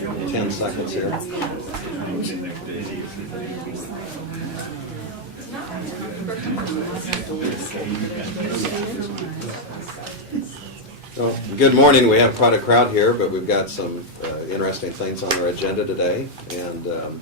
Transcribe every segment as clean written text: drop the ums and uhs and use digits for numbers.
10 seconds here. So, good morning. We have quite a crowd here, but we've got some interesting things on our agenda today. And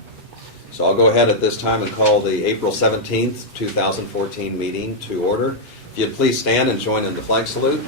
so I'll go ahead at this time and call the April 17th, 2014 meeting to order. If you'd please stand and join in the flag salute.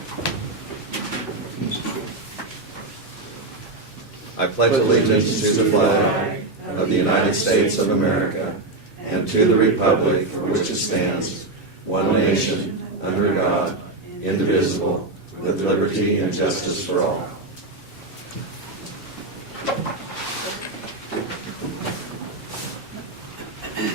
I pledge allegiance to the flag of the United States of America and to the republic for which it stands, one nation, under God, indivisible, with liberty and justice for all.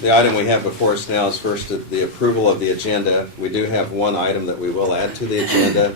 The item we have before us now is first the approval of the agenda. We do have one item that we will add to the agenda,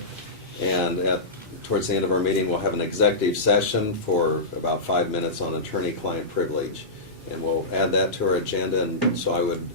and towards the end of our meeting we'll have an executive session for about 5 minutes on attorney-client privilege, and we'll add that to our agenda. And so I would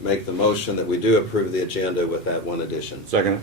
make the motion that we do approve the agenda with that one addition. Second.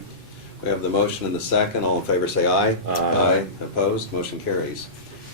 We have the motion and the second. All in favor say aye. Aye. Opposed? Motion carries.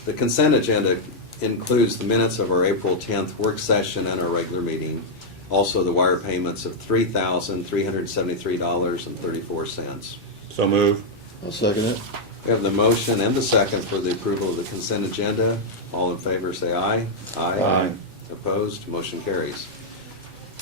The consent agenda includes the minutes of our April 10th work session and our regular meeting. Also the wire payments of $3,373.34. So move. I'll second it. We have the motion and the second for the approval of the consent agenda. All in favor say aye. Aye. Opposed? Motion carries.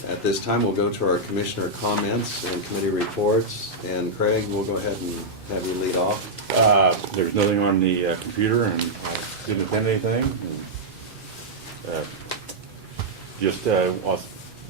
At this time, we'll go to our commissioner comments and committee reports. And Craig, we'll go ahead and have you lead off. There's nothing on the computer, and I didn't attend anything. And,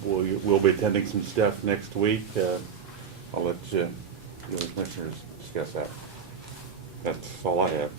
we'll be attending some stuff next week. I'll let the commissioners discuss that. That's all I have.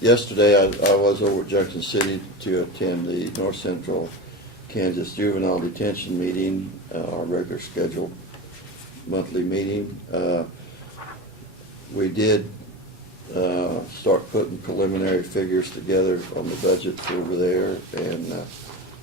Yesterday, I was over at Junction City to attend the North Central Kansas Juvenile Detention meeting, our regular scheduled monthly meeting. We did start putting preliminary figures together on the budgets over there, and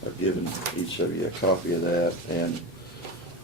I've given each of you a copy of that, and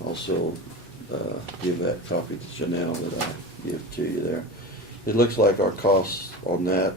also give that copy to Janelle that I give to you there. It looks like our costs on that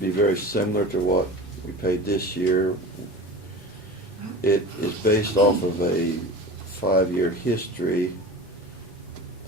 be very similar to what we paid this year. It is based off of a 5-year history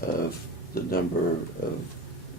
of the number of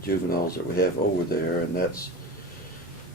juveniles that we have over there, and that's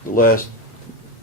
the last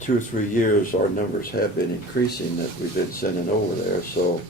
2 or 3 years our numbers have been increasing that we've been sending over there. So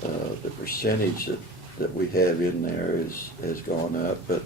the percentage that we have in there has gone up, but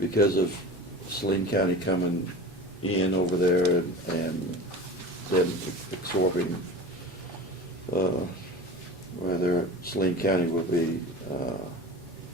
because of Saline County coming in over there and then absorbing, whether Saline County will be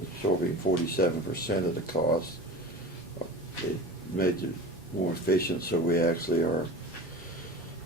absorbing 47% of the cost, it made it more efficient. So we actually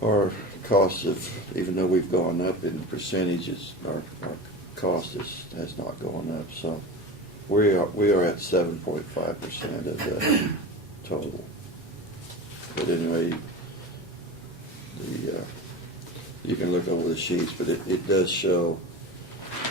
our costs of, even though we've gone up in percentages, our cost has not gone up. So we are at 7.5% of the total. But anyway, you can look over the sheets, but it does show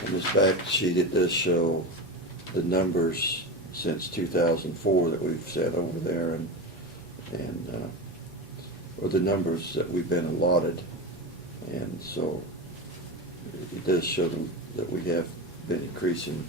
on this back sheet. It does show the numbers since 2004 that we've set over there, and or the numbers that we've been allotted, and so it does show them that we have been increasing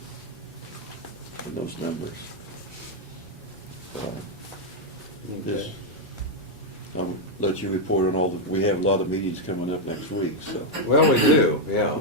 in those numbers. Just let you report on all the. We have a lot of meetings coming up next week. So Well, we do, yeah.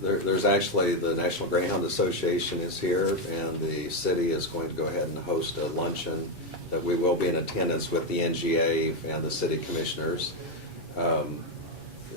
There's actually the National Greyhound Association is here, and the city is going to go ahead and host a luncheon that we will be in attendance with the NGA and the city commissioners.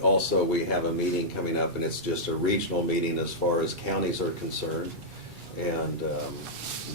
Also, we have a meeting coming up, and it's just a regional meeting as far as counties are concerned. And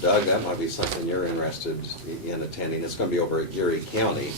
Doug, that might be something you're interested in attending. It's going to be over at Geary County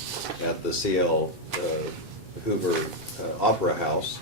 at the CL Hoover Opera House.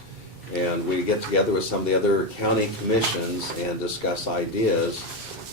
And we get together with some of the other county commissions and discuss ideas.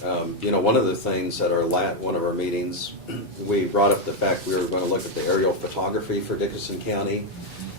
One of the things at one of our meetings, we brought up the fact we were going to look at the aerial photography for Dickinson County.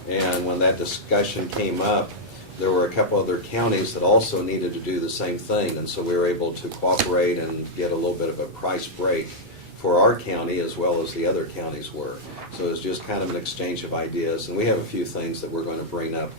And when that discussion came up, there were a couple other counties that also needed to do the same thing, and so we were able to cooperate and get a little bit of a price break for our county as well as the other counties were. So it was just kind of an exchange of ideas, and we have a few things that we're going to bring up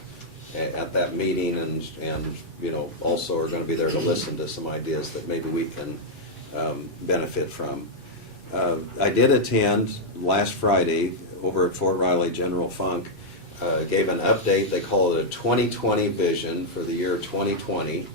at that meeting, and also are going to be there to listen to some ideas that maybe we can benefit from. I did attend last Friday over at Fort Riley. General Funk gave an update. They call it a 2020 vision for the year 2020,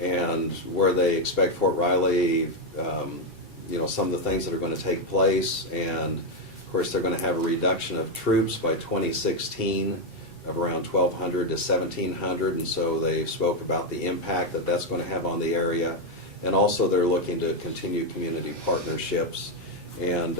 and where they expect Fort Riley, some of the things that are going to take place, and of course they're going to have a reduction of troops by 2016 of around 1,200 to 1,700, and so they spoke about the impact that that's going to have on the area. And also they're looking to continue community partnerships, and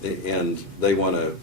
they want to,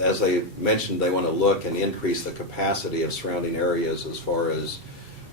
as they mentioned, they want to look and increase the capacity of surrounding areas as far as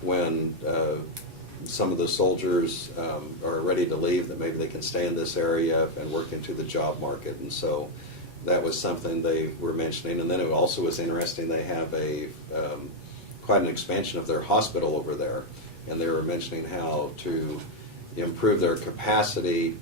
when some of the soldiers are ready to leave, that maybe they can stay in this area and work into the job market. And so that was something they were mentioning. And then it also was interesting, they have quite an expansion of their hospital over there. And they were mentioning how to improve their capacity.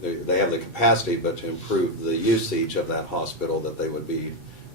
They have the capacity, but to improve the usage of that hospital, that they would be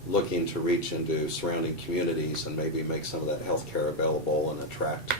looking to reach into surrounding communities and maybe make some of that health care available and attract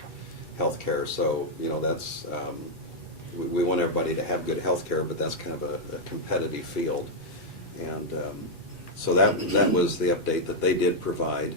health care. So, that's, we want everybody to have good health care, but that's kind of a competitive field. And so that was the update that they did provide.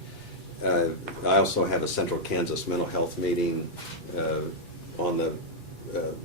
I also have a Central Kansas Mental Health meeting that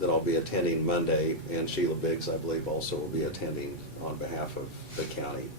I'll be attending Monday, and Sheila Biggs, I believe, also will be attending on behalf of the county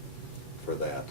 for that.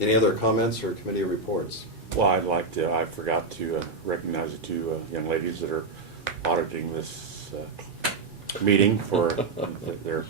Any other comments or committee reports? Well, I forgot to recognize the two young ladies that are auditing this meeting for their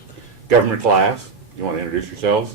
government class. You want to introduce yourselves?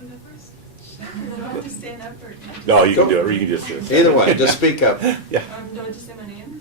I'll go first. Do I have to stand up or? No, you can do it, or you can just. Either way, just speak up. Yeah. Do I just say my name?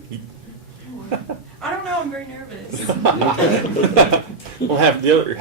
I don't know, I'm very nervous. Okay. We'll have your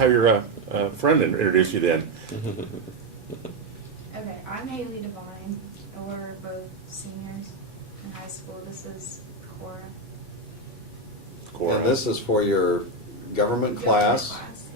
friend introduce you then. Okay, I'm Haley Devine. We're both seniors in high school. This is Cora. Cora. And this is for your government class? Yes.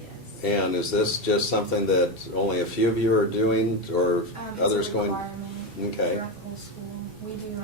And is this just something that only a few of you are doing, or others It's a going? requirement Okay. throughout the whole school. We do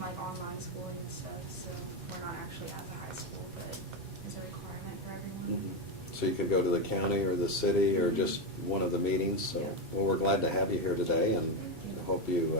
like online schooling and stuff, so we're not actually at the high school, but it's a requirement for everyone. So you could go to the county or the city or just one of the meetings. So, Yeah. well, we're glad to have you here today, and I hope you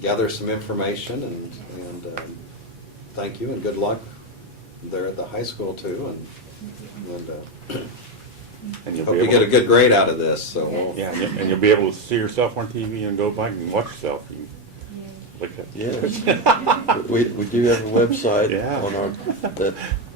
gather some information, and thank you, and good luck there at the high school too, and And you'll hope be you able get a to- good grade out of this. So, we'll- Yeah, and you'll be able to see yourself on TV and go back and watch yourself. You Yeah. look at. Yes. We do have a website Yeah. on our,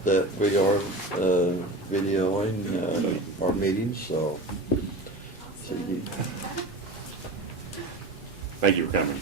that we are videoing our meetings, so you, Thank you for coming.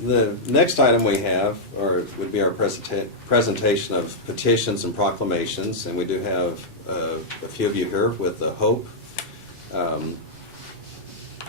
the next item we have would be our presentation of petitions and proclamations, and we do have a few of you here with the HOPE,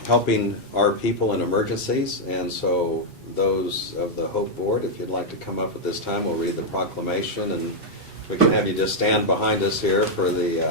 helping our people in emergencies. And so those of the HOPE board, if you'd like to come up at this time, we'll read the proclamation, and we can have you just stand behind us here for the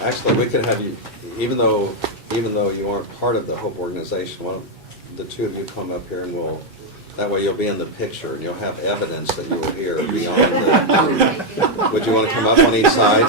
actually, we could have you, even though you aren't part of the HOPE organization, why don't the two of you come up here, and that way you'll be in the picture and you'll have evidence that you were here beyond the. Would you want to come up on each side?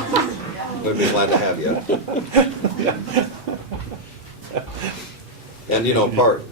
We'd be glad to have you. And part.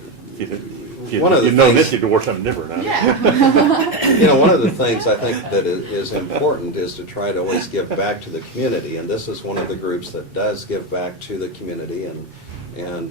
One of the you know things- this, you'd wore something different, huh? Yeah. One of the things I think that is important is to try to always give back to the community, and this is one of the groups that does give back to the community, and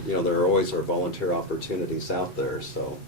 there always are volunteer opportunities out there. So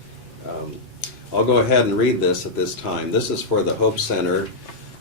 I'll go ahead and read this at this time. This is for the Hope Center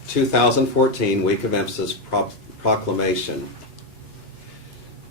2014 Week of Emphasis Proclamation.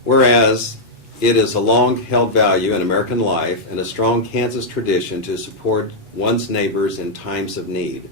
Whereas it is a long-held value in American life and a strong Kansas tradition to support one's neighbors in times of need.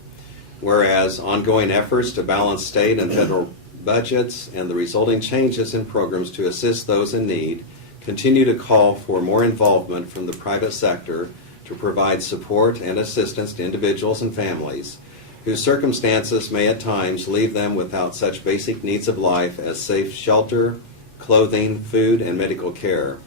Whereas ongoing efforts to balance state and federal budgets and the resulting changes in programs to assist those in need continue to call for more involvement from the private sector to provide support and assistance to individuals and families whose circumstances may at times leave them without such basic needs of life as safe shelter, clothing, food, and medical care.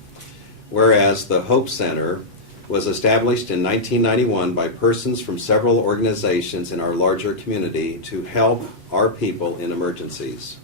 Whereas the Hope Center was established in 1991 by persons from several organizations in our larger community to help our people in emergencies.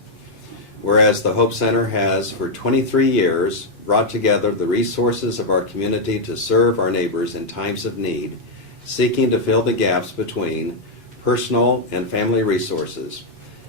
Whereas the Hope Center has, for 23 years, brought together the resources of our community to serve our neighbors in times of need, seeking to fill the gaps between personal and family resources,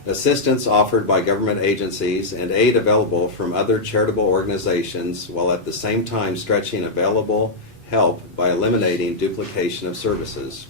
assistance offered by government agencies, and aid available from other charitable organizations, while at the same time stretching available help by eliminating duplication of services.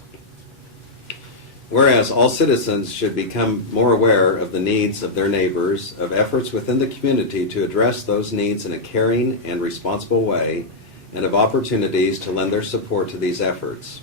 Whereas all citizens should become more aware of the needs of their neighbors, of efforts within the community to address those needs in a caring and responsible way, and of opportunities to lend their support to these efforts.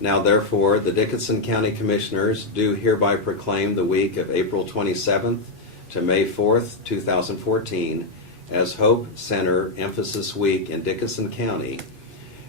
Now therefore, the Dickinson County Commissioners do hereby proclaim the week of April 27th to May 4th, 2014 as Hope Center Emphasis Week in Dickinson County,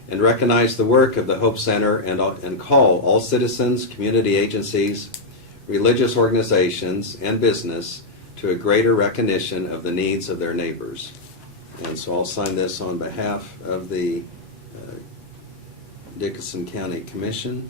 and recognize the work of the Hope Center and call all citizens, community agencies, religious organizations, and business to a greater recognition of the needs of their neighbors. And so I'll sign this on behalf of the Dickinson County Commission.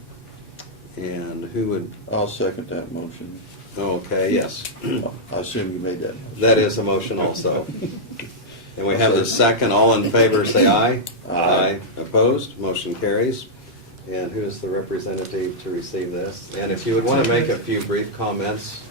And who would, I'll second that motion. okay, yes. I assume you made that motion. That is a motion also. And we have the second. All in favor, say aye. Aye. Opposed? Motion carries. And who is the representative to receive this? And if you would want to make a few brief comments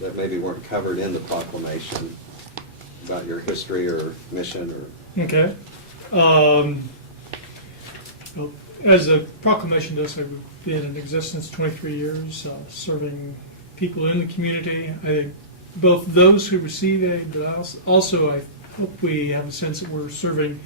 that maybe weren't covered in the proclamation about your history or mission or... Okay. Well, as the proclamation does say, we've been in existence 23 years, serving people in the community. I think both those who receive aid, but also I hope we have a sense that we're serving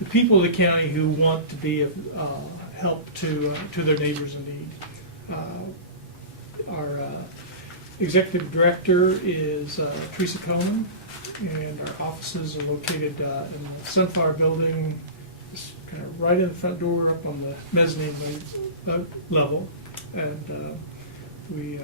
the people of the county who want to be of help to their neighbors in need. Our executive director is Teresa Coleman, and our offices are located in the Sunflower Building, just kind of right in the front door up on the mezzanine level. And we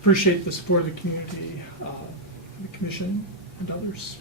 appreciate the support of the community, the commission, and others.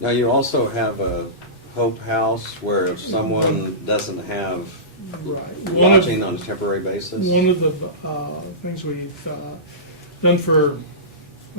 Now, you also have a Hope House where if someone doesn't have Right. lodging on a temporary basis? One of the things we've done for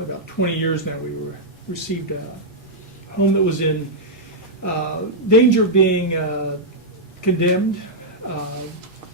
about 20 years now, we received a home that was in danger of being condemned.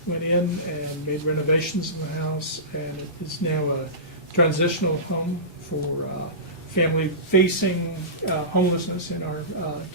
Went in and made renovations in the house, and it is now a transitional home for family facing homelessness in our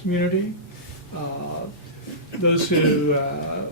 community. Those who are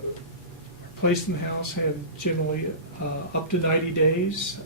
placed in the house have generally up to 90 days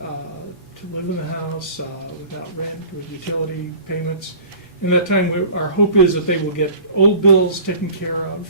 to live in the house without rent or utility payments. In that time, our hope is that they will get old bills taken care of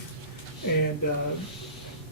and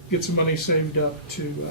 get some money saved up to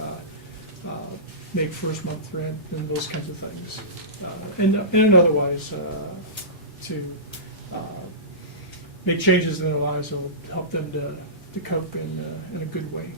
make first month rent and those kinds of things. And otherwise to make changes in their lives that will help them to cope in a good way.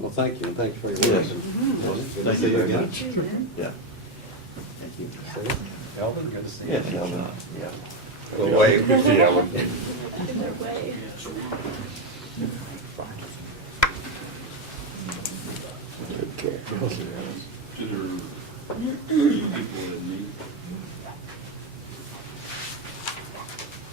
Well, thank you, and thank you for your Yes. work. Good to Thank see you you very again. much. Yeah. Thank you. Elvin, good to see you. Yes, Alvin. Yeah. We'll wave. Good to see you, Ellen. In their way. Okay. To their people in need.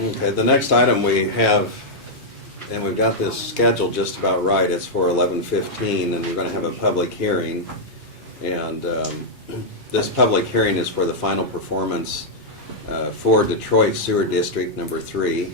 Okay, the next item we have, and we've got this scheduled just about right, it's for 11:15, and we're going to have a public hearing. And this public hearing is for the final performance for Detroit Sewer District Number 3.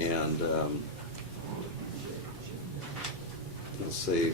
And let's see,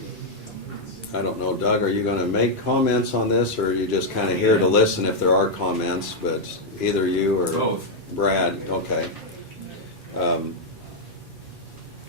I don't know, Doug, are you going to make comments on this, or are you just kind of here to listen if there are comments? But either you or Both. Brad, okay.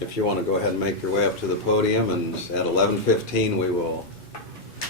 if you want to go ahead and make your way up to the podium, and at 11:15, we will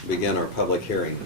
begin our public hearing.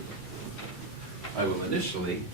I will initially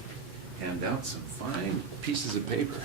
hand out some fine pieces of paper.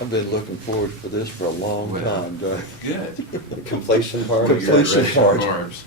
I've been looking forward for this for a long Well, time, Doug. Good. The completion part? Completion part. Forms.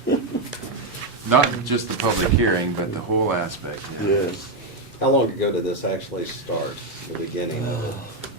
Not just the public hearing, but the whole aspect. yeah. Yes. How long ago did this actually start, the beginning of it?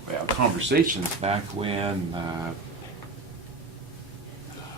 Well, conversations back when, I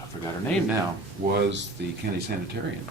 forgot her name now, was the county sanitarian.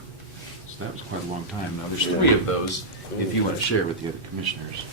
So that was quite a long time. Now, there's 3 of those, if you want to share with the other commissioners.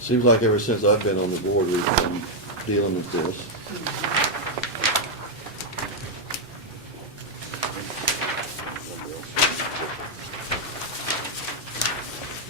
Seems like ever since I've been on the board, we've been dealing with this.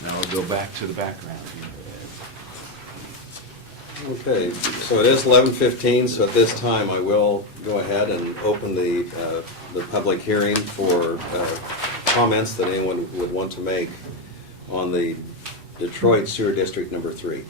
Now I'll go back to the background. Okay, so it is 11:15, so at this time, I will go ahead and open the public hearing for comments that anyone would want to make on the Detroit Sewer District Number 3.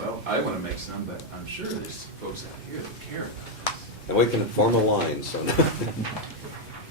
Well, I want to make some, but I'm sure there's folks out here that care about this. And we can form a line, so.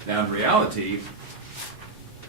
Now, in reality,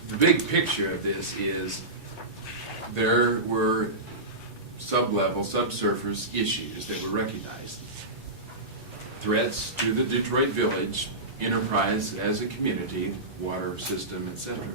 the big picture of this is there were sub-level, subsurface issues that were recognized. Threats to the Detroit Village enterprise as a community, water system, etc.,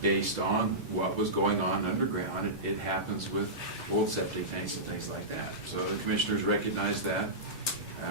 based on what was going on underground. It happens with old septic tanks and things like that. So the commissioners recognized that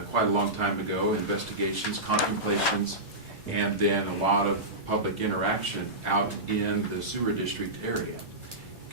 quite a long time ago, investigations, contemplations, and then a lot of public interaction out in the sewer district area,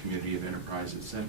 community of enterprise, etc.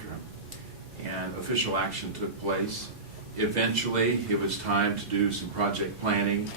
And official action took place. Eventually, it was time to do some project planning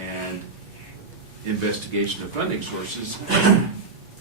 and investigation of funding sources.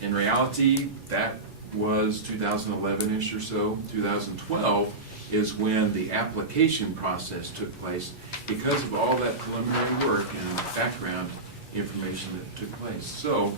In reality, that was 2011-ish or so. 2012 is when the application process took place because of all that preliminary work and background information that took place. So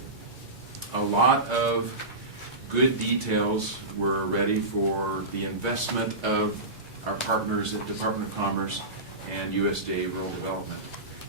a lot of good details were ready for the investment of our partners at Department of Commerce and USDA Rural Development,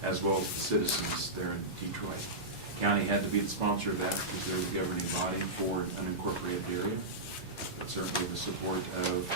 as well as the citizens there in Detroit. County had to be the sponsor of that because they're the governing body for an unincorporated area. But certainly the support of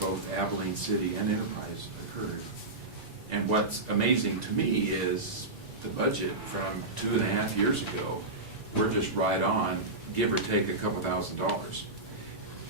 both Abilene City and Enterprise occurred. And what's amazing to me is the budget from 2.5 years ago, we're just right on, give or take a couple $1,000s.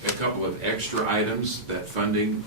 A couple of extra items that funding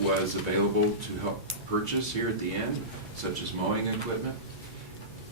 was available to help purchase here at the end, such as mowing equipment,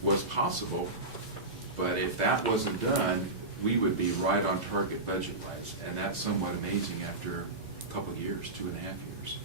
was possible. But if that wasn't done, we would be right on target budget-wise. And that's somewhat amazing after a couple of years, 2.5 years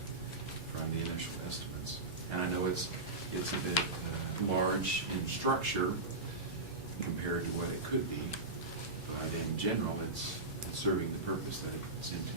from the initial estimates. And I know it's a bit large in structure compared to what it could be, but in general, it's serving the purpose that it's intended.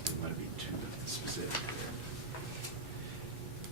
I don't want to be too specific there.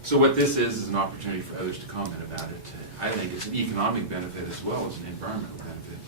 So what this is an opportunity for others to comment about it. I think it's an economic benefit as well as an environmental benefit,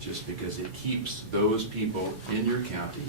just because it keeps those people in your county,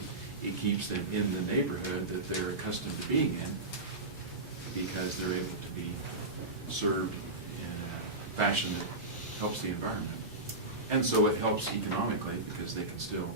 it keeps them in the neighborhood that they're accustomed to being in, because they're able to be served in a fashion that helps the environment. And so it helps economically because they can still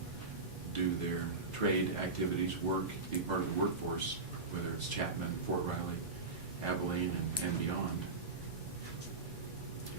do their trade activities, work, be part of the workforce, whether it's Chapman, Fort Riley, Abilene, and beyond.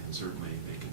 And certainly they can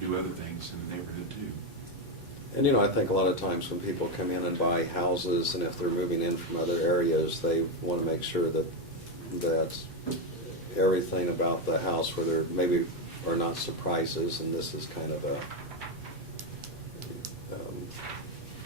do other things in the neighborhood too. And you know, I think a lot of times when people come in and buy houses, and if they're moving in from other areas, they want to make sure that everything about the house where there maybe are not surprises, and this is kind of a,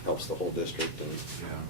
helps the whole district, and Yeah.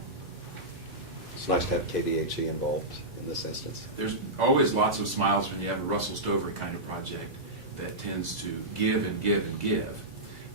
it's nice to have KDHE involved in this instance. There's always lots of smiles when you have a Russell Stover kind of project that tends to give and give and give.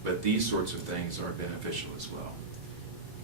But these sorts of things are beneficial as well.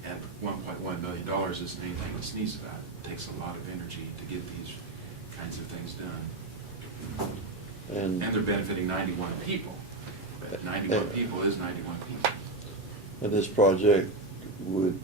And $1.1 million isn't anything to sneeze about. It takes a lot of energy to get these kinds of things done. And they're benefiting 91 people. But 91 people is 91 people. And this project would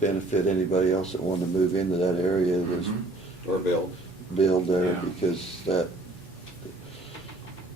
benefit anybody else that wanted to move into that area, was Mhm. Or build. build there, Yeah. because that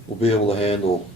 will be able to handle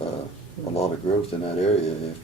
a lot of growth in that area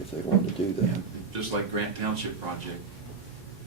if they want to do that. Just like Grant Township project,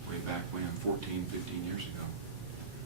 way back when, 14, 15 years ago,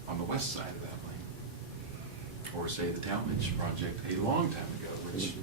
on the west side of that lane. Or say the Talmadge project a long time ago, which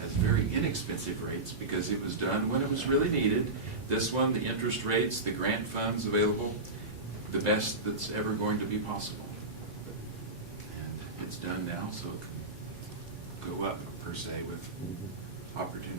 has very inexpensive rates because it was done when it was really needed. This one, the interest rates, the grant funds available, the best that's ever going to be possible. And it's done now, so it can go up, per se, with opportunity.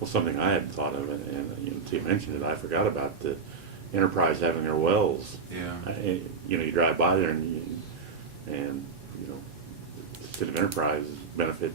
Well, something I hadn't thought of, and you know, Tim mentioned it, I forgot about the Enterprise having their wells. Yeah. You know, you drive by there and you know, the city of Enterprise benefit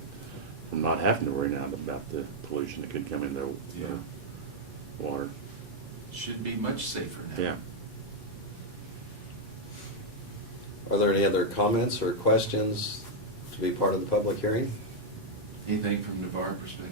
from not having to worry now about the pollution that could come in their Yeah. water. Should be much safer now. Yeah. Are there any other comments or questions to be part of the public hearing? Anything from Navarre perspective?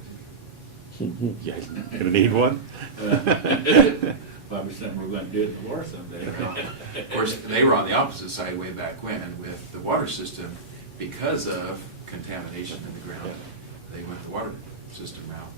Yeah, gonna need one? Probably something we're gonna do at the war someday. Of course, they were on the opposite side way back when with the water system because of contamination in the ground. They went the water system route.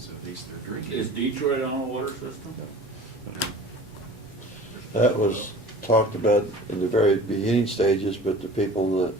So at least they're drinking. Is Detroit on a water system? That was talked about in the very beginning stages, but the people that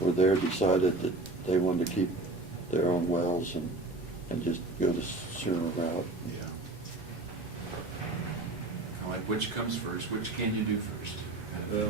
were there decided that they wanted to keep their own wells and just go the sewer route. Yeah. Kind of like which comes first, which can you do first? Well,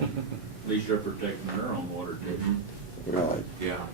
at least they're protecting their own water too. Mhm. Right. Yeah.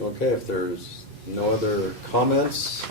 Okay, if there's no other comments,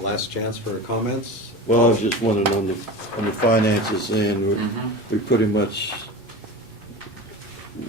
last chance for comments. Well, I was just wondering on the finances end, Mhm. we pretty much,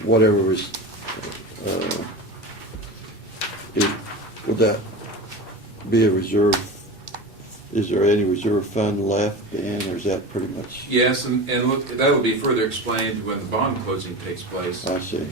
whatever was, would that be a reserve? Is there any reserve fund left, Dan, or is that pretty much? Yes, and look, that will be further explained when the bond closing takes place. I see.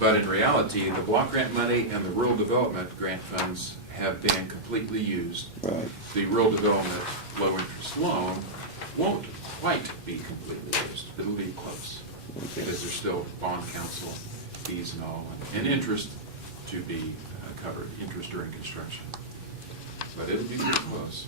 But in reality, the block grant money and the rural development grant funds have been completely used. Right. The rural development low-interest loan won't quite be completely used, but it'll be close. Because there's still bond council fees and all, and interest to be covered, interest during construction. But it'll be pretty close.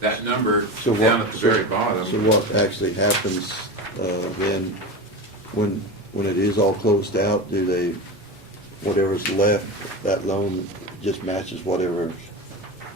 That number So down what- at the very so- bottom. So what actually happens then, when it is all closed out, do they, whatever's left, that loan just matches whatever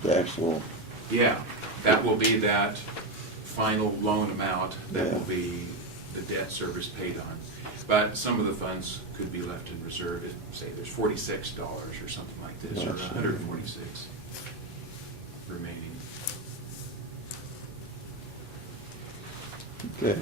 the actual, Yeah, that will be that final loan amount that will Yeah. be the debt service paid on. But some of the funds could be left in reserve, if, say, there's $46 or something like this, or Gotcha. 146 remaining. okay.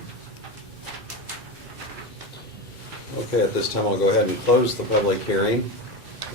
Okay, at this time, I'll go ahead and close the public hearing.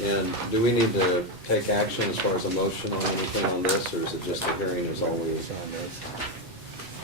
And do we need to take action as far as a motion on anything on this, or is it just the hearing is all we need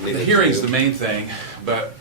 The to hearing's do? the main thing, but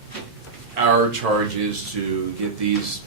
our charge is to get these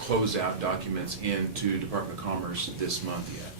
closeout documents into Department of Commerce this month yet.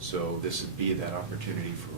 So this would be that opportunity for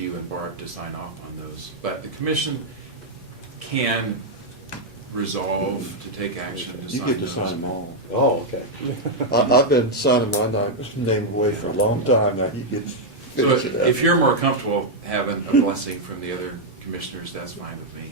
you and Barb to sign off on those. But the commission can resolve to take action to You sign get to those. sign them all. Oh, okay. I've been signing my name away for a long time now. You get to So finish it up. if you're more comfortable having a blessing from the other commissioners, that's fine with me.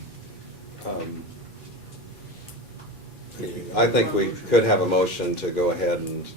I think we could have a motion to go ahead and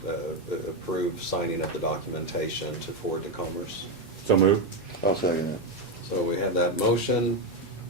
approve signing of the documentation to forward to Commerce. So moved? I'll second that. So we have that motion.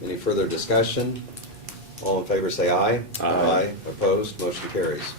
Any further discussion? All in favor say aye. Aye. Opposed? Motion carries.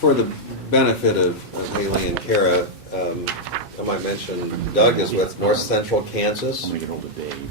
For the benefit of Haley and Kara, I might mention Doug is with North Central Kansas, I'm gonna get hold of Dave.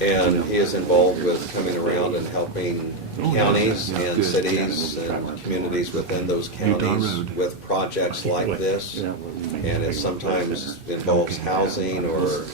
and he is involved with coming around and helping counties and cities and communities within those counties with projects like this. And it sometimes involves housing or,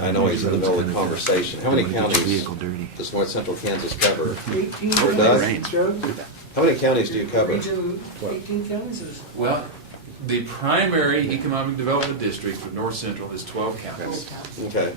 I know he's in the middle of the conversation. How many counties does North Central Kansas cover? For Doug? How many counties do you cover? Region, 18 counties is. Well, the primary economic development district of North Central is 12 counties. Okay.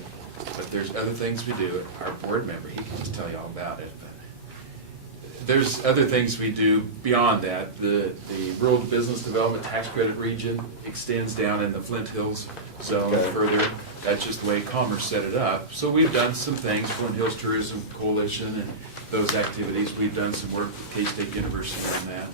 But there's other things we do. Our board member, he can just tell you all about it. But there's other things we do beyond that. The rural business development tax credit region extends down in the Flint Hills zone Okay. further. That's just the way Commerce set it up. So we've done some things, Flint Hills Tourism Coalition and those activities. We've done some work with K-State University on that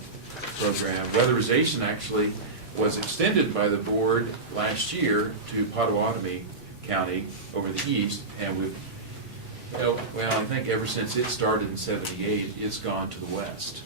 program. Weatherization actually was extended by the board last year to Potawatomi County over the east, and we've, well, I think ever since it started in '78, it's gone to the west.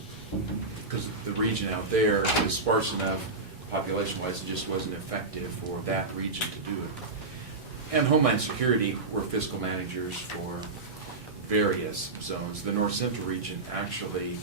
Because the region out there is sparse enough population-wise, it just wasn't effective for that region to do it. And Homeland Security were fiscal managers for various zones. The North Central region actually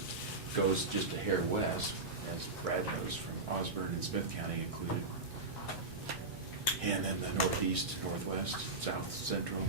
goes just a hair west, as Brad knows, from Osborne and Smith County included. And then the northeast, northwest, south central.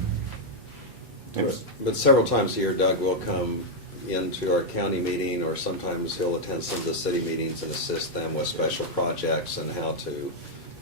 But several times a year, Doug will come into our county meeting, or sometimes he'll attend some of the city meetings and assist them with special projects and how to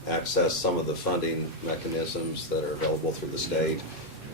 access some of the funding mechanisms that are available through the state.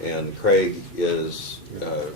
And Craig is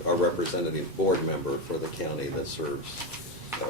our representative board member for the county that serves,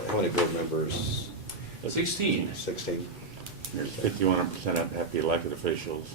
how many board members? 16. 16. There's 51% have to be elected officials.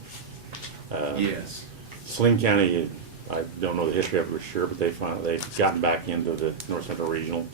Yes. Saline County, I don't know the history of it for sure, but they've gotten back into the North Central Regional.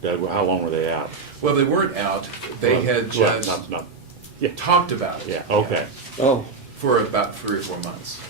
Doug, how long were they out? Well, they weren't out. They had Well, just yeah, talked about it. yeah, okay. Oh, For about 3 or 4 months.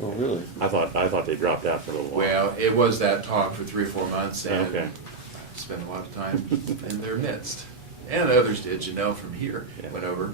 oh, really? I thought they dropped out for a little while. Well, it was that talk for 3 or 4 months, and Okay. I spent a lot of time in their midst. And others did. Janelle from here Yeah. went over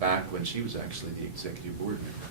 back when she was actually the executive board member.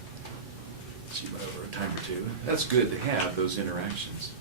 She went over a time or two. That's good to have those interactions.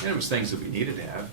And it was things that we needed to have,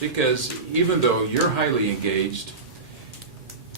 because even though you're highly engaged,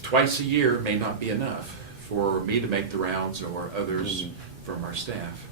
twice a year may not be enough for me to make the rounds or others Mhm. from our staff,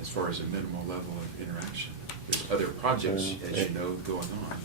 as far as a minimal level of interaction. There's other projects, as you know, going on.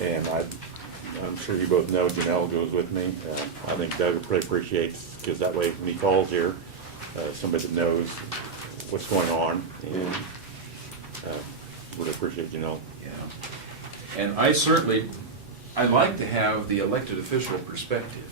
And I'm sure you both know Janelle goes with me. I think Doug really appreciates, because that way when he calls here, somebody that knows what's going on, and would appreciate Janelle. Yeah. And I'd like to have the elected official perspective.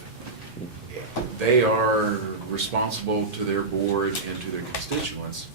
They are responsible to their board and to their constituents,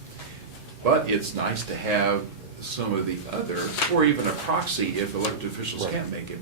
but it's nice to have some of the other, or even a proxy if elected officials Right. can't make it,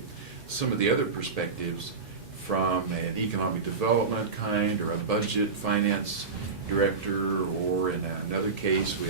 some of the other perspectives from an economic development kind, or a budget finance director, or in another case, we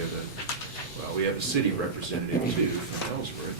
have a city representative too from Ellsworth.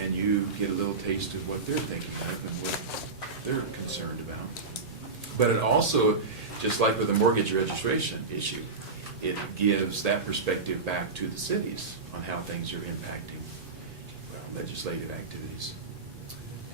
And you get a little taste of what they're thinking of and what they're concerned about. But it also, just like with the mortgage registration issue, it gives that perspective back to the cities on how things are impacting legislative activities.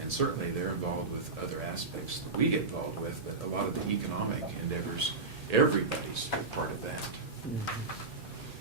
And certainly they're involved with other aspects that we get involved with, but a lot of the economic endeavors, everybody's part of that.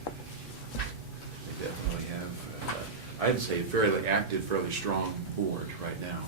They definitely have, I'd say, fairly active, fairly strong board right now.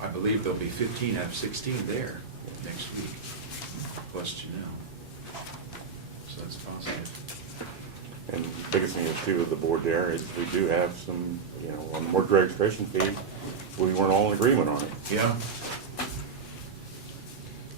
I believe there'll be 15 out of 16 there next week, plus Janelle. So that's positive. And the biggest thing is too with the board there is we do have some, on the mortgage registration fee, we weren't all in agreement on it. Yeah.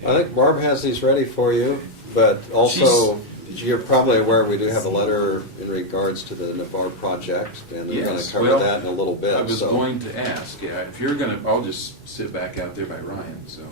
I think Barb has these ready for you, but also, you're probably aware we do have a letter in regards to the Navarre project, and we're going Yes, to cover well, that in a little bit. I was so- going to ask, yeah, if you're gonna, I'll just sit back out there by Ryan, so.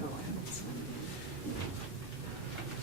No, I haven't signed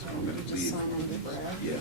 So I'm gonna it. leave. Just sign under Brad. Yeah.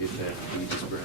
Get that, we just Brad.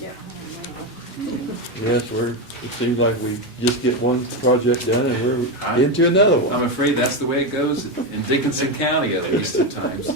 Yeah, I know. Yes, it seems like we just get one project done and we're I'm- into another I'm one. afraid that's the way it goes in Dickinson County at least at times.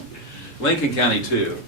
Lincoln County too.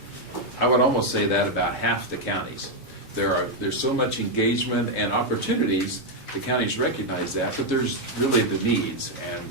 I would almost say that about half the counties. There's so much engagement and opportunities, the counties recognize that, but there's really the needs, and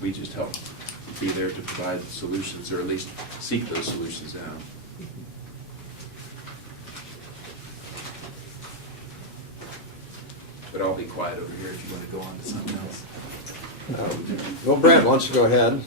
we just help be there to provide solutions, or at least seek those solutions out. but I'll be quiet over here if you want to go on to something else. Well, Brad, why don't you go ahead?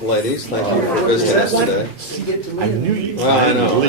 Ladies, thank you for visiting us today. You get to I meet knew him. you. Well, I know.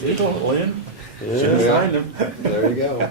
You told Lynn? Yeah. Signed them. There you go.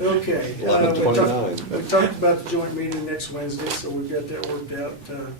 Okay. 11:29. We talked about the joint meeting next Wednesday, so we've got that worked out. To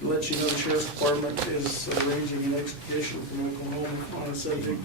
let you know, the sheriff's department is arranging an expedition from Oklahoma on a subject.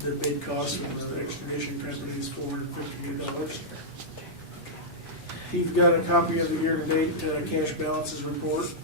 The bid cost for the expedition company is $458. You've got a copy of the year-to-date cash balances report.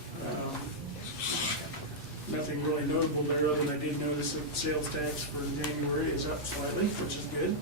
Nothing really notable there, other than I did notice that the sales tax for January is up slightly, which is good.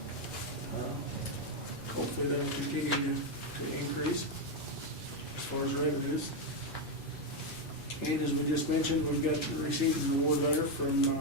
Hopefully that'll continue to increase as far as revenues. And as we just mentioned, we've got received an award letter from the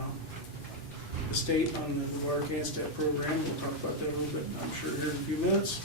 state on the Navarre CanStat program. We'll talk about that a little bit, I'm sure, here in a few minutes.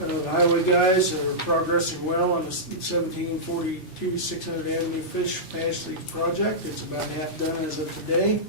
The highway guys are progressing well on the 1742 600 Avenue Fish Passage project. It's about half done as of today.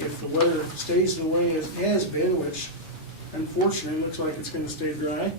If the weather stays the way it has been, which unfortunately looks like it's going to stay dry,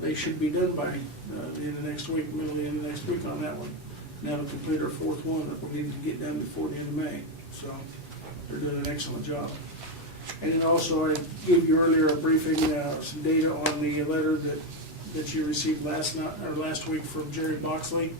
they should be done by the end of next week, middle of the end of next week on that one. And that'll complete our fourth one that we need to get done before the end of May. So they're doing an excellent job. And then also, I gave you earlier a briefing, some data on the letter that you received last week from Jerry Boxley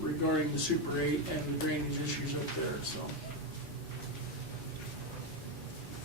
regarding the Super 8 and the drainage issues up there, so.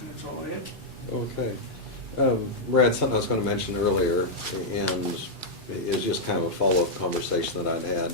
That's all I have. Okay. Brad, something I was going to mention earlier, and it's just kind of a follow-up conversation that I'd had.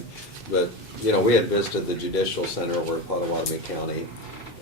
But, you know, we had visited the Judicial Center over in Pottawatomie County,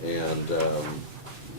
and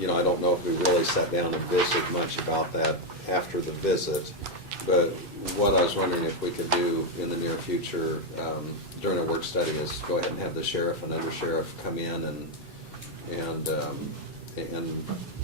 I don't know if we really sat down and visited much about that after the visit, but what I was wondering if we could do in the near future during a work study is go ahead and have the sheriff and undersheriff come in and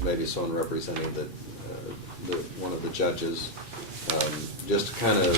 maybe someone representing one of the judges, just to kind of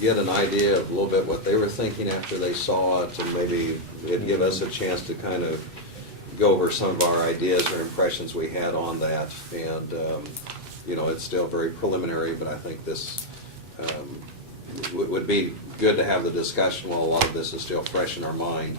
get an idea of a little bit what they were thinking after they saw it, and maybe it'd give us a chance to kind of go over some of our ideas or impressions we had on that. And, it's still very preliminary, but I think this would be good to have the discussion while a lot of this is still fresh in our mind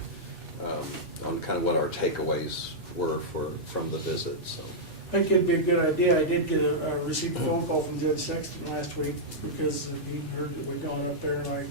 on kind of what our takeaways were from the visit. So. I think it'd be a good idea. I did get received a phone call from Judge Sexton last week because he heard that we'd gone up there, and I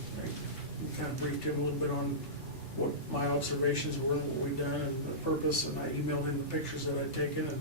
kind of briefed him a little bit on what my observations were, what we'd done, and the purpose, and I emailed him the pictures that I'd taken, and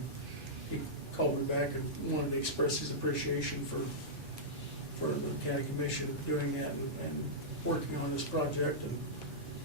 he called me back and wanted to express his appreciation for the county commission doing that and working on this project,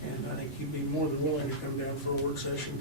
and I think he'd be more than willing to come down for a work session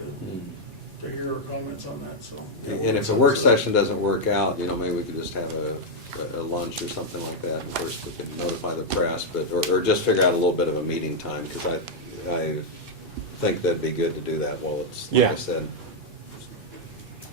to hear our comments on that. So. And if the work session doesn't work out, maybe we could just have a lunch or something like that. Of course, we could notify the press, or just figure out a little bit of a meeting time, because I think that'd be good to do that while it's, like I said.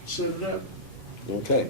Set it up. Okay.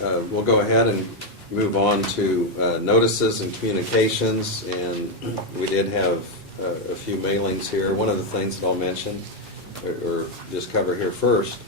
We'll go ahead and move on to notices and communications, and we did have a few mailings here. One of the things that I'll mention, or just cover here first,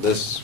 this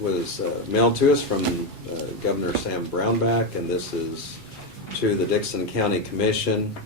was mailed to us from Governor Sam Brownback, and this is to the Dickson County Commission,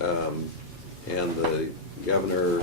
and the governor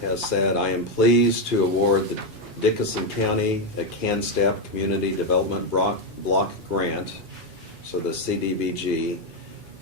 has said, "I am pleased to award the Dickinson County a CanStep Community Development Block Grant," so the CDBG.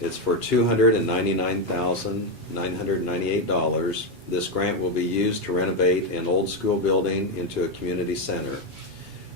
It's for $299,998. This grant will be used to renovate an old school building into a community center.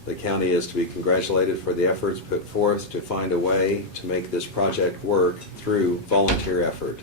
The county is to be congratulated for the efforts put forth to find a way to make this project work through volunteer effort.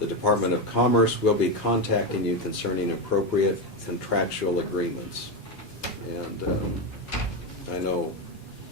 The Department of Commerce will be contacting you concerning appropriate contractual agreements. And I know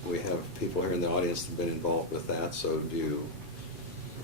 we have people here in the audience that have been involved with that, so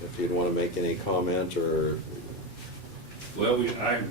if you'd want to make any comment or Well,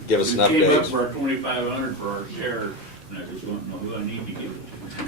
Give us an we came up update. for our 2,500 for our share, and I just want to know who I need to give it to.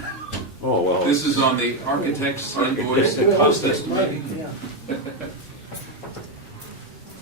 Oh, well. This is on the architect's invoice and cost estimating. Yeah.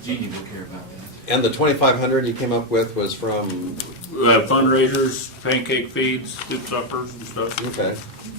Jeannie will care about that. And the 2,500 you came up with was from, Fundraisers, pancake feeds, soup suppers and stuff okay,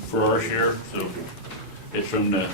for our share, so it's from the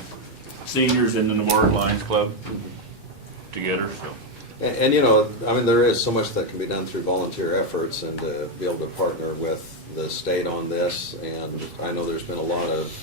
seniors in the Navarre Lions Club together, so. and you know, I mean, there is so much that can be done through volunteer efforts and to be able to partner with the state on this, and I know there's been a lot of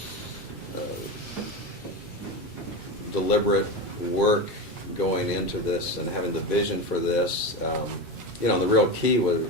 deliberate work going into this and having the vision for this. You know, the real key was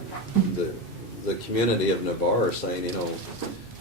the community of Navarre saying, you know,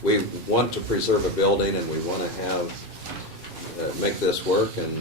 we want to preserve a building and we want to have make this work, and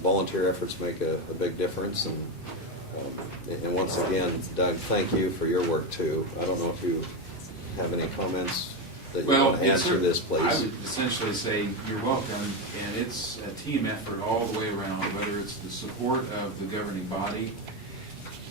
volunteer efforts make a big difference. And once again, Doug, thank you for your work too. I don't know if you have any comments that you want to answer this, please. I would essentially say you're welcome, and it's a team effort all the way around, whether it's the support of the governing body,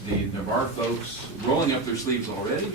the Navarre folks rolling up their sleeves already,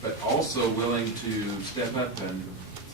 but also willing to step up and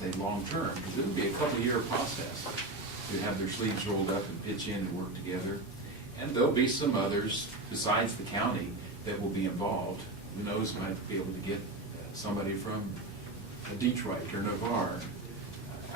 say long-term, because it'll be a couple-year process to have their sleeves rolled up and pitch in and work together. And there'll be some others besides the county that will be involved. Who knows, might be able to get somebody from Detroit or Navarre,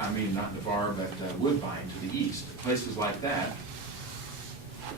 I mean, not Navarre, but Woodbine to the east, places like that,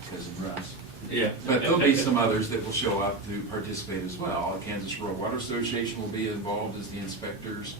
because of Russ. Yeah. But there'll be some others that will show up to participate as well. The Kansas Rural Water Association will be involved as the inspectors,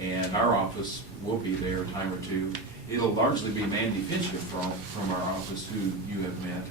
and our office will be there a time or two. It'll largely be Mandy Fincham from our office, who you have met,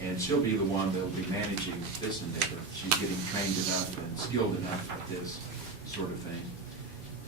and she'll be the one that'll be managing this endeavor. She's getting trained enough and skilled enough at this sort of thing.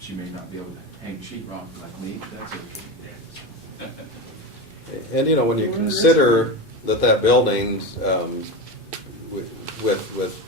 She may not be able to hang sheetrock like me, but that's okay. And you know, when you consider that building, with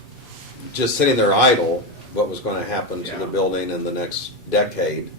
just sitting there idle, what was going to happen to the building in the next decade,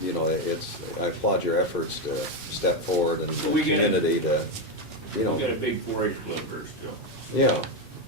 you know, I applaud your efforts to step forward and the We get it. community to, you know. We got a big 4-H club there still. Yeah,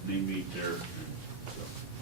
They meet there.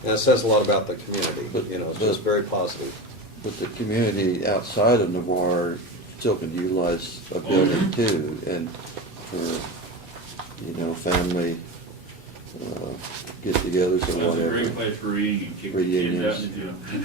and it says a lot about the community, But- you know, it's just very positive. But the community outside of Navarre still can utilize a building too, and for, you know, family get-togethers or That's a great whatever. place for reunion, kick the kids out in the gym.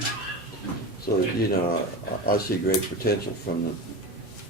So, you know, I see great potential from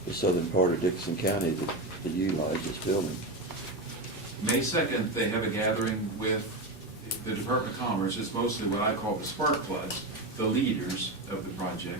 the southern part of Dickinson County to utilize this building. May 2nd, they have a gathering with the Department of Commerce. It's mostly what I call the spark plugs, the leaders of the project.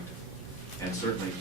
And certainly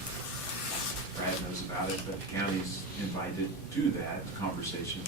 Brad knows about it, but the county's invited to that conversation.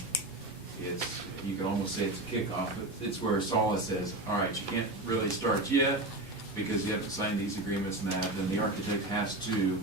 You can almost say it's a kickoff. It's where Sala says, all right, you can't really start yet because you have to sign these agreements and that. Then the architect has to,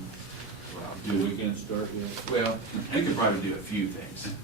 Do we can start yet? well, you could probably do a few things.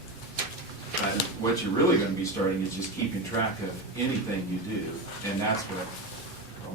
But what you're really gonna be starting is just keeping track of anything you do, and that's what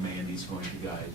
Mandy's going to guide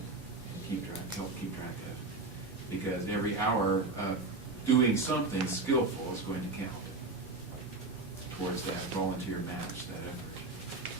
and help keep track of. Because every hour of doing something skillful is going to count towards that volunteer match, that effort.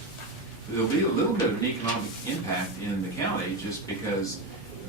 There'll be a little bit of an economic impact in the county, just because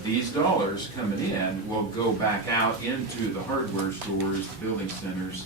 these dollars coming in will go back out into the hardware stores, building centers,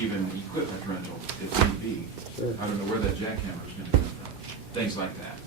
even equipment rental if need be. Sure. I don't know where that jackhammer's gonna come from, things like that.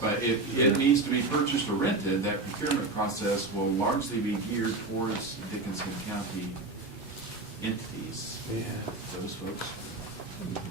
But if it needs to be purchased or rented, that procurement process will largely be geared towards Dickinson County entities. Those folks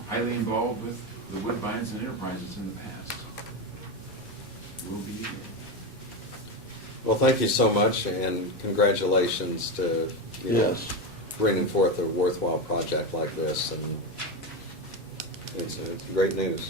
highly involved with the Woodbines and Enterprises in the past. Will be again. Well, thank you so much, and congratulations to, you know, Yes. bringing forth a worthwhile project like this, and it's great news.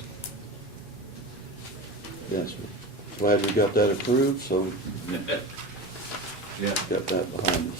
Yes, we're glad we got that approved, so Yeah. got that behind us.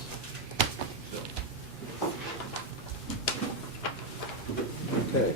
Okay.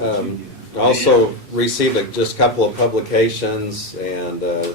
I also received just a couple of publications and a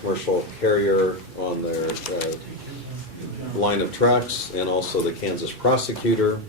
commercial carrier on their line of trucks, and also the Kansas Prosecutor.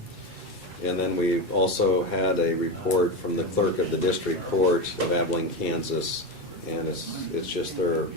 And then we also had a report from the clerk of the district court of Abilene, Kansas, and it's just their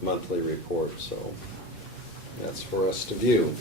monthly report, so that's for us to view.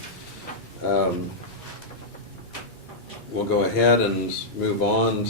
we'll go ahead and move on.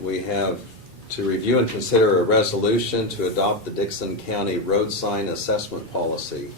We have to review and consider a resolution to adopt the Dixon County Road Sign Assessment Policy.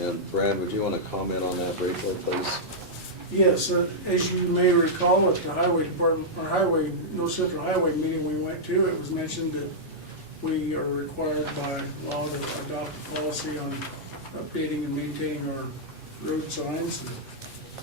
And Brad, would you want to comment on that briefly, please? Yes, as you may recall, at the Highway Department, or North Central Highway meeting we went to, it was mentioned that we are required by law to adopt a policy on updating and maintaining our road signs. And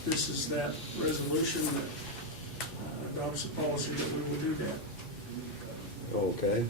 this is that resolution that adopts a policy that we will do that. Okay.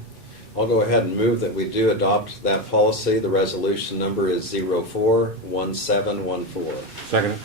I'll go ahead and move that we do adopt that policy. The resolution number is 041714. Second.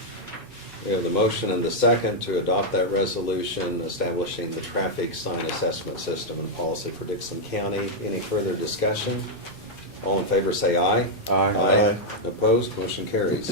We have the motion and the second to adopt that resolution establishing the traffic sign assessment system and policy for Dixon County. Any further discussion? All in favor say aye. Aye. Aye. Opposed? Motion carries.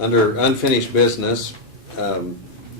Under unfinished business,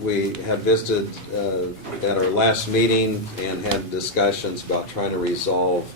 we have visited at our last meeting and had discussions about trying to resolve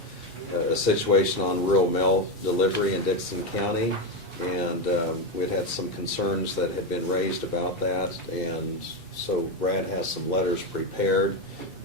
a situation on rural mail delivery in Dixon County. And we'd had some concerns that had been raised about that. And so Brad has some letters prepared.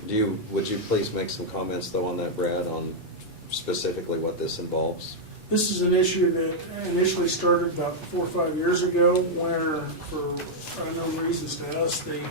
Would you please make some comments though on that, Brad, on specifically what this involves? This is an issue that initially started about 4 or 5 years ago, where for unknown reasons to us, the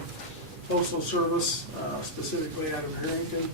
Postal Service, specifically out of Harrington,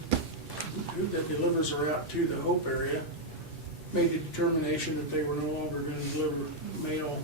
that delivers her out to the Hope area, made the determination that they were no longer going to deliver mail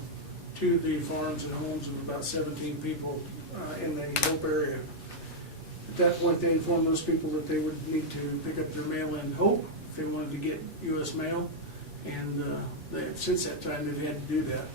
to the farms and homes of about 17 people in the Hope area. At that point, they informed those people that they would need to pick up their mail in Hope if they wanted to get U.S. mail. And since that time, they've had to do that.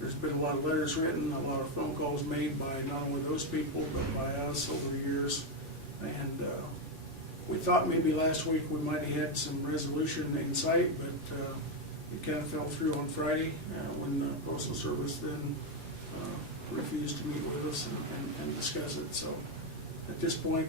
There's been a lot of letters written, a lot of phone calls made by not only those people, but by us over the years. And we thought maybe last week we might have had some resolution in sight, but it kind of fell through on Friday when the Postal Service then refused to meet with us and discuss it. So at this point,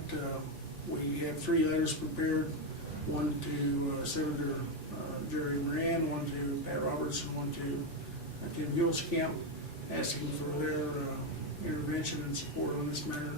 we have 3 letters prepared, one to Senator Jerry Moran, one to Pat Roberts, and one to Tim Hillskamp, asking for their intervention and support on this matter.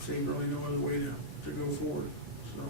Seeing really no other way to go forward. So.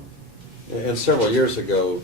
And several years ago,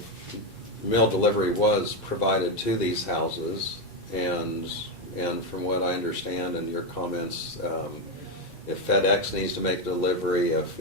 mail delivery was provided to these houses, and from what I understand in your comments, if FedEx needs to make a delivery, if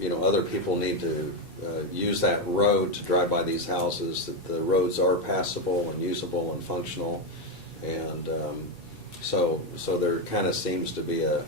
other people need to use that road to drive by these houses, that the roads are passable and usable and functional, and so there kind of seems to be a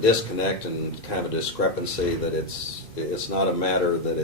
disconnect and kind of a discrepancy that it's not a matter that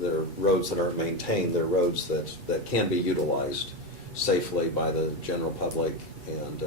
they're roads that aren't maintained, they're roads that can be utilized safely by the general public, and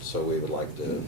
so we would like to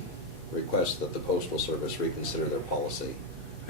request that the Postal Service reconsider their policy.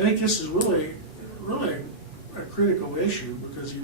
I think this is really a critical issue because,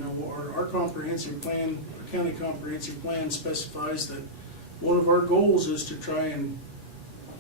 our comprehensive plan, our county comprehensive plan specifies that one of our goals is to try and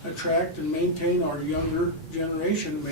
attract and maintain our younger generation,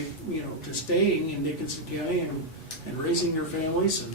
to staying in Dickinson County and raising their families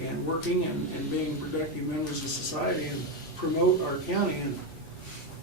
and working and being productive members of society and promote our county. And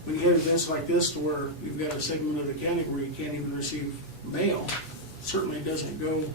when you have events like this to where you've got a segment of the county where you can't even receive mail, it certainly doesn't go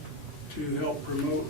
to help promote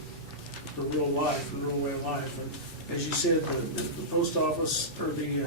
the real life and real way of life. And as you said, the post office or the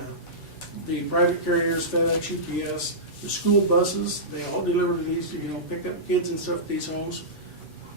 private carriers, FedEx, UPS, the school buses, they all deliver to these, pick up kids and stuff at these homes.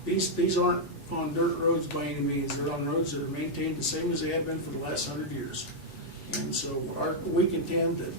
These aren't on dirt roads by any means. They're on roads that are maintained the same as they have been for the last 100 years. And so we contend that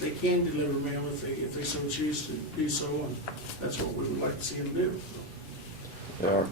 they can deliver mail if they so choose to do so, and that's what we would like to see them do.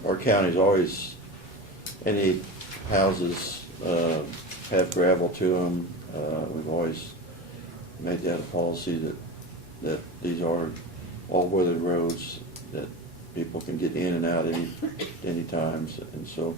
Our county's always, any houses have gravel to them. We've always made that a policy that these are all weathered roads that people can get in and out any times. And so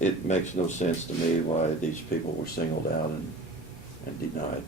it makes no sense to me why these people were singled out and denied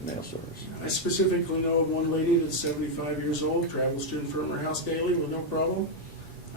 mail service. I specifically know of one lady that's 75 years old, travels to and from her house daily with no problem.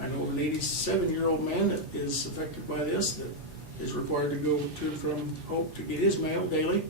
I know of an 87-year-old man that is affected by this, that is required to go to and from Hope to get his mail daily.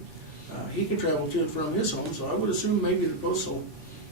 He can travel to and from his home, so I would assume maybe the Postal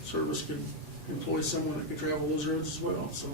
Service could employ someone that could travel those roads as well, so.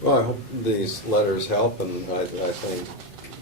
Well, I hope these letters help, and I think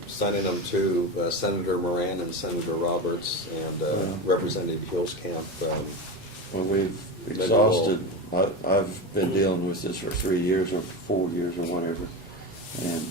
sending them to Senator Moran and Senator Roberts and Yeah. Representative Huelskamp, Well, we've Maybe exhausted, I've been dealing with this for 3 years or 4 years or whatever, and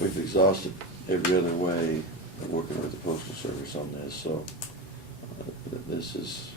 we've exhausted every other way of working with the Postal Service on this, so this is,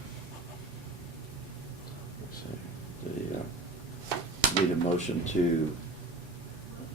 need a motion to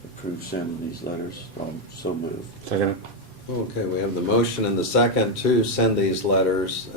approve sending these letters. So moved. Second? okay, we have the motion and the second to send these letters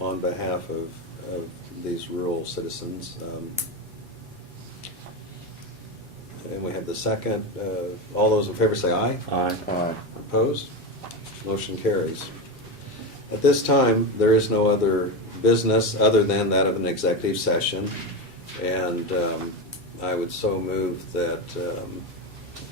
on behalf of these rural citizens. And we have the second. All those in favor say aye. Aye. Aye. Opposed? Motion carries. At this time, there is no other business other than that of an executive session. And I would so move that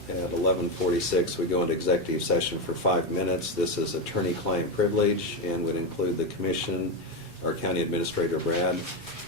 at 11:46, we go into executive session for 5 minutes. This is attorney-client privilege and would include the commission, our county administrator, Brad,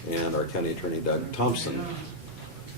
and our county attorney, Doug Thompson.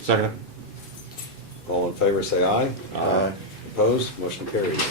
Second? All in favor, say aye. Aye. Opposed? Motion carries.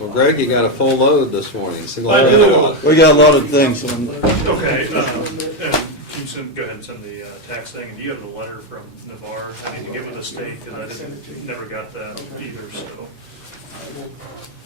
Well, Greg, you got a full load this morning. Seemed like I you had a do. lot. We got a lot of things on. Okay, can you go ahead and send the tax thing, and do you have the letter from Navarre? I need to get with the state, because I never got that either, so.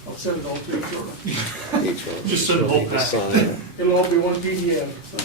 I'll send it all to you shortly. Each one. Just send the whole Just packet. sign it. It'll all be one PDF, so.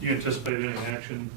You anticipate any action?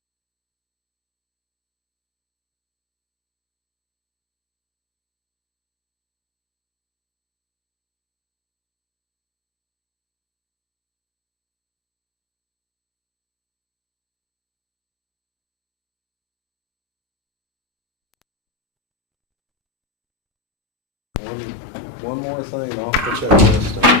One more thing off the checklist.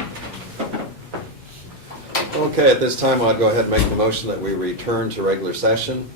Okay, at this time, I'd go ahead and make the motion that we return to regular session.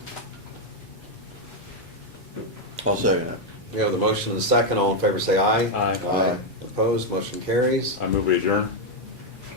I'll second that. We have the motion and the second. All in favor, say aye. Aye. Aye. Opposed, motion carries. I move we adjourn.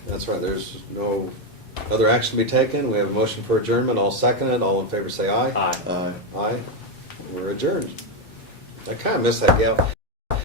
That's right, there's no other action to be taken. We have a motion for adjournment. I'll second it. All in favor, say aye. Aye. Aye. Aye. We're adjourned. I kind of miss that gal.